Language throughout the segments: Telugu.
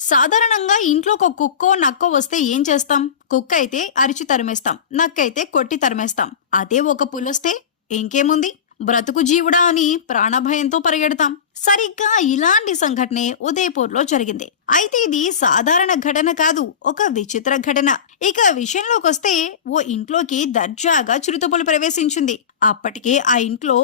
సాధారణంగా ఇంట్లో ఒక కుక్కో నక్కో వస్తే ఏం చేస్తాం? కుక్క అయితే అరిచి తరిమేస్తాం, నక్కైతే కొట్టి తరిమేస్తాం. అదే ఒక పులొస్తే ఇంకేముంది, బ్రతుకు జీవుడా అని ప్రాణభయంతో పరిగెడతాం. సరిగ్గా ఇలాంటి సంఘటనే ఉదయపూర్లో జరిగింది. అయితే ఇది సాధారణ ఘటన కాదు, ఒక విచిత్ర ఘటన. ఇక విషయంలోకొస్తే ఓ ఇంట్లోకి దర్జాగా చిరుతపులి ప్రవేశించింది. అప్పటికే ఆ ఇంట్లో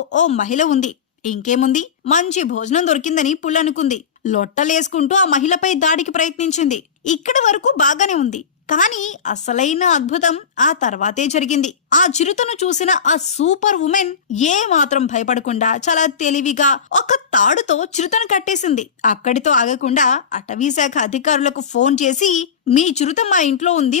ఓ మహిళ ఉంది. ఇంకేముంది, మంచి భోజనం దొరికిందని పుల్లనుకుంది. లొట్టలేసుకుంటూ ఆ మహిళపై దాడికి ప్రయత్నించింది. ఇక్కడి వరకు బాగానే ఉంది. కానీ అసలైన అద్భుతం ఆ తర్వాతే జరిగింది. ఆ చిరుతను చూసిన ఆ సూపర్ ఉమెన్ ఏ మాత్రం భయపడకుండా చాలా తెలివిగా ఒక తాడుతో చిరుతను కట్టేసింది. అక్కడితో ఆగకుండా అటవీశాఖ అధికారులకు ఫోన్ చేసి, మీ చిరుత మా ఇంట్లో ఉంది,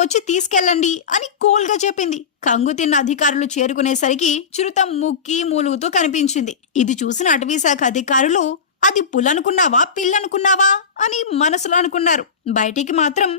వచ్చి తీసుకెళ్ళండి అని కూల్గా చెప్పింది. కంగు తిన్న అధికారులు చేరుకునేసరికి చిరుత ముక్కి మూలుగుతూ కనిపించింది. ఇది చూసిన అటవీశాఖ అధికారులు, అది పులనుకున్నావా పిల్లనుకున్నావా అని మనసులో అనుకున్నారు. బయటికి మాత్రం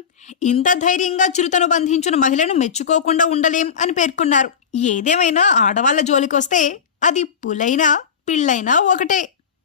ఇంత ధైర్యంగా చిరుతను బంధించిన మహిళను మెచ్చుకోకుండా ఉండలేం అని పేర్కొన్నారు. ఏదేమైనా ఆడవాళ్ల జోలికొస్తే అది పులైనా పిల్లైనా ఒకటే.